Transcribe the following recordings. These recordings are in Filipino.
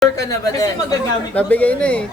Sure ka na ba din? Kasi magagamit mo. Nabigay na eh.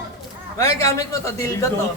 Magagamit mo to, dildo to.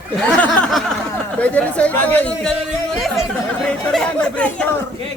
Pwede rin sa ito eh. Ganun rin mo. Vibrator yan, vibrator. Ge.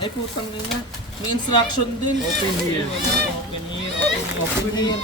Ay putang ina. May instruction din. Open here. Open na yan.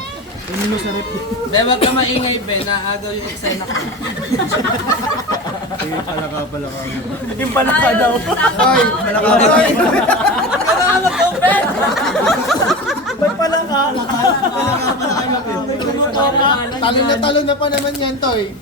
Kunin mo sa rep. Be, wag ka maingay, be. Naagaw yung eksena ko. Yung palaka daw. Ay, Ay! Kailangan mag-open! Ba't palaka? talon na pa naman yan, Toy.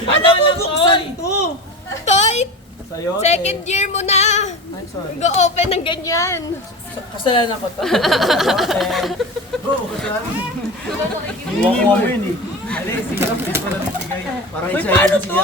Paano mo buksan to? Toy, Sa'yo? second year mo na. Ay, sorry. Go-open ng ganyan. Kasalanan ko to. Iwan ko mo yun eh. Parang Paano to?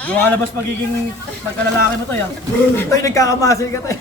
Lumalabas magiging pagkalalaki mo to yan. Ito yung nagkakamasil ka tayo.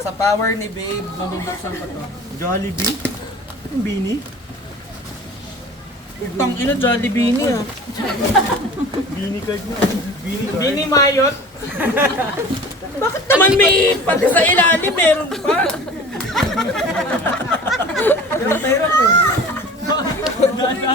Sa power ni babe, mabubuksan ko to. Jollibee? Yung bini? Tang ina, Jollibee ni ah. Bini card mo. Bini card? Bini Mayot. Bakit naman may pati sa ilalim meron pa?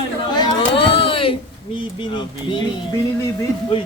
Oy! Mi bini. Bini libid? Uy.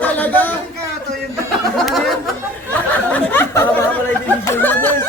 Talaga. Baka pala yung decision mo, boss.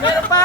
Meron pa!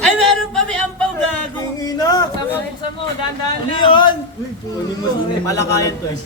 Ay, meron pa may ampaw gago. Ang ina! Buksan mo, dahan-dahan Ano lang. yun? Kunin mo sa malakayan to eh.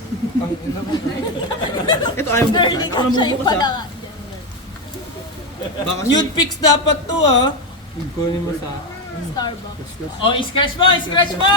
Ito ayaw mo. Ako na bubukas ah. Nude pics dapat to ah. Oh, scratch mo, scratch mo!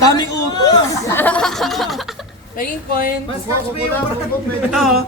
Daming utos. Tingin coin. Ito oh.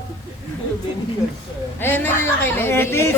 Ayan na yung kay Levi. Etis!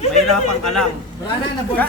Mahirapan ka lang.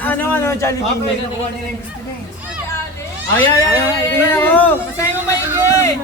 Ano, Jollibee? Ay! Tingnan mo! Basahin mo maigi!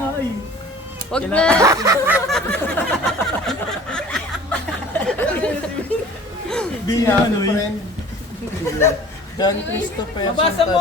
Wag na. Bini ano eh. Friend. John Christopher Mabasa mo!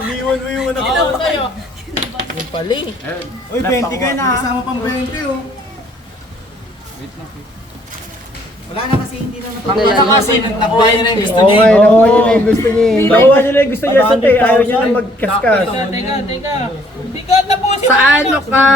Iniwan mo yung ano ko. Oo, tayo. Yung pali. Uy, 20 ka na. Kasama pang 20 oh. Wala na kasi hindi naman. Basta kasi nakuha niya na yung gusto Oo niya. nga, nakuha niya na yung gusto niya eh. Nakuha nila yung gusto niya sa te. Ayaw niya na magkaskas. Teka. Hindi ka tapusin. Sa ano ka?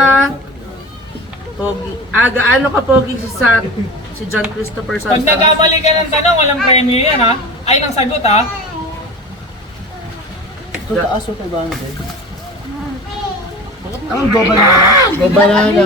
Pogi. Gaano ka pogi si John Christopher Pag Santos? nagkabali ka ng tanong, walang premyo yan ha. Ay, ng sagot ha. Ito taas o ba ano tayo? Ang gobanana.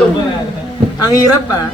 Ang hirap ah.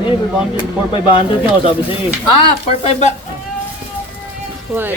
Eh, 4,500 nga ako sabi sa'yo eh. 4-5 ba? What?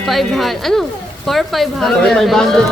4,500. Ano? 500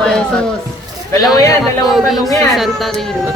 pesos. Dalawa yan, dalawang tanong Si yan. Santa Rita.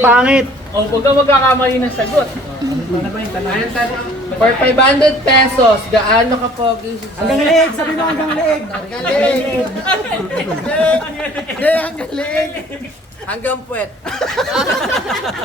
Pangit! O, huwag ka magkakamali ng sagot. 4,500 pesos. Gaano ka pogi si Hanggang leeg! Sabi mo hanggang leeg! Galing. Hanggang leeg. Hanggang puwet.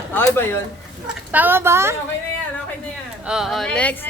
Okay ba yun? Tama ba? Okay na yan. Oo, next.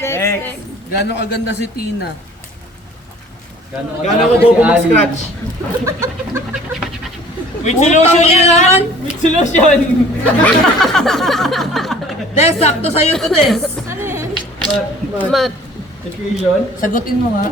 Gaano kaganda si Tina? Gano'n ko bobo mag-scratch? With solution yan! With solution! Des, sakto sa'yo to, Des. Mat. Sagutin mo nga.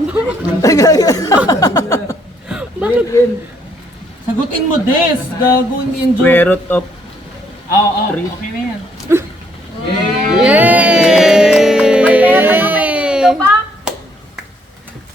Sagutin mo, Des. Gago, hindi yung joke. Square root of Oo, okay na yan. Yay!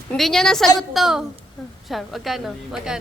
Hindi niya nasagot to. Char, magkano? 1,000.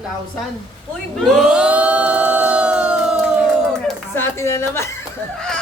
Sa atin na naman.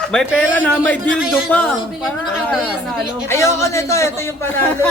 May pera na, may dildo pa! Ayoko nito, ito yung panalo.